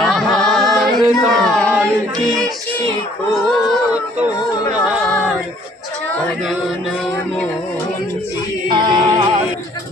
তাহার কাল কি শিখো তোমার চরণ মন্দির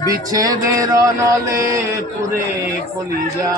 বিচ্ছেদের নলে পুরে কলিজা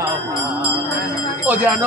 ও যেন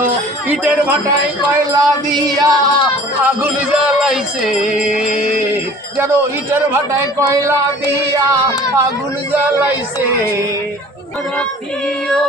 ইটের ভাটায় কয়লা দিয়া আগুন জ্বালাইছে যেন ইটের ভাটায় কয়লা দিয়া আগুন জ্বালাইছে রাখিও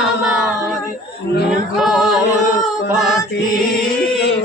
আমার মুখর পাখি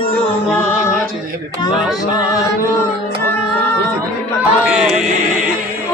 তোমার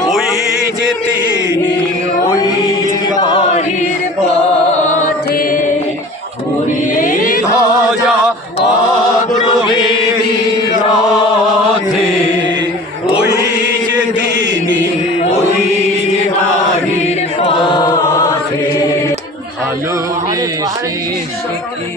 ওই যে তিনি ওই বাড়ির পথে উড়িয়ে ধ্বজা অগ্রহের রথে ওই যে তিনি ওই যে বাড়ির পথে ভালোবেসে সুখী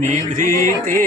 নিভৃতে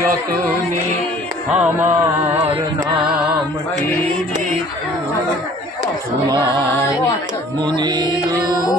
যতনে আমার নামটি লিখো তোমার মনের